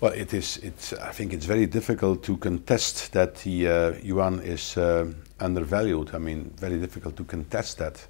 Well, I think it's very difficult to contest that the yuan is undervalued. I mean, very difficult to contest that.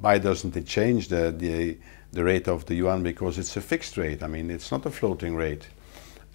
Why doesn't it change the rate of the yuan? Because it's a fixed rate. I mean, it's not a floating rate.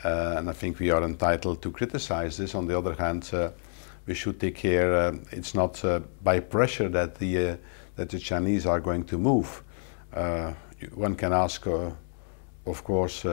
And I think we are entitled to criticize this. On the other hand, we should take care. It's not by pressure that the Chinese are going to move. One can ask, of course,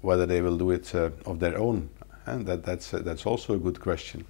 whether they will do it of their own, and that's also a good question.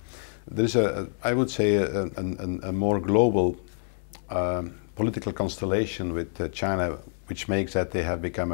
There is I would say, a more global political constellation with China, which makes that they have become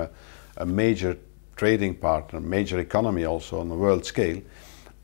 a major trading partner, major economy also on a world scale,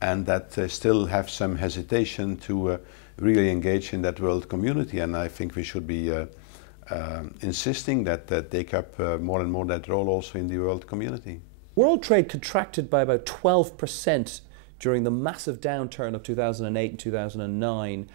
and that they still have some hesitation to really engage in that world community. And I think we should be insisting that take up more and more that role also in the world community. World trade contracted by about 12% during the massive downturn of 2008 and 2009.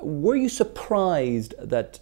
Were you surprised that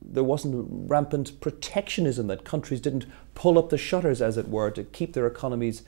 there wasn't rampant protectionism, that countries didn't pull up the shutters, as it were, to keep their economies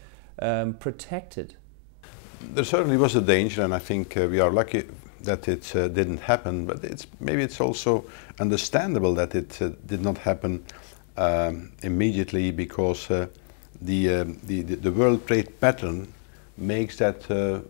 protected? There certainly was a danger, and I think we are lucky that it didn't happen, but maybe it's also understandable that it did not happen immediately, because the world trade pattern makes that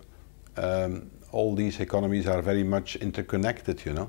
all these economies are very much interconnected, you know.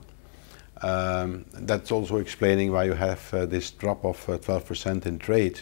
That's also explaining why you have this drop of 12% in trade,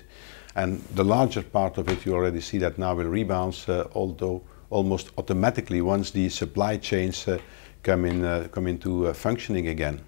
and the larger part of it you already see that now will rebound, although almost automatically once the supply chains come into functioning again.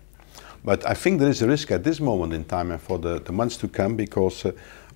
But I think there is a risk at this moment in time and for the months to come, because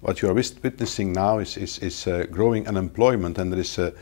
what you are witnessing now is growing unemployment, and there is a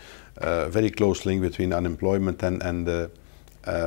very close link between unemployment and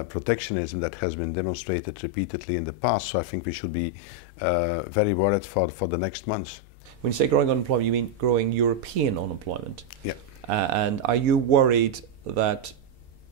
protectionism that has been demonstrated repeatedly in the past. So I think we should be very worried for the next months. When you say growing unemployment, you mean growing European unemployment? Yeah. And are you worried that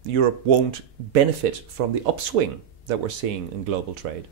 Europe won't benefit from the upswing that we're seeing in global trade?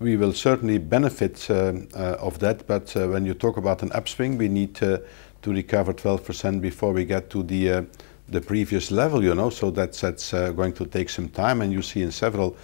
We will certainly benefit of that, but when you talk about an upswing, we need to recover 12% before we get to the previous level, you know. So that's going to take some time, and you see in several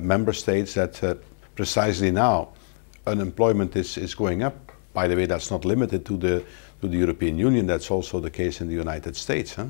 member states that precisely now unemployment is going up. By the way, that's not limited to the European Union. That's also the case in the United States. Huh?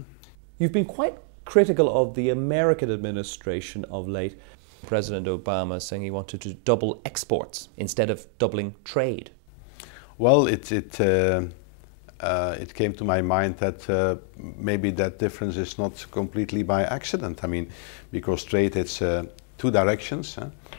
You've been quite critical of the American administration of late. President Obama saying he wanted to double exports instead of doubling trade. Well, it came to my mind that maybe that difference is not completely by accident. I mean, because trade, it's two directions.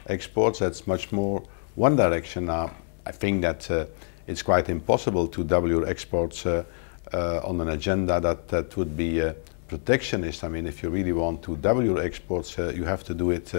Exports, that's much more one direction. Now, I think that it's quite impossible to double your exports on an agenda that would be protectionist. I mean, if you really want to double your exports, you have to do it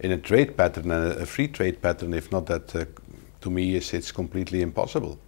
in a trade pattern, a free trade pattern. If not, that to me it's completely impossible.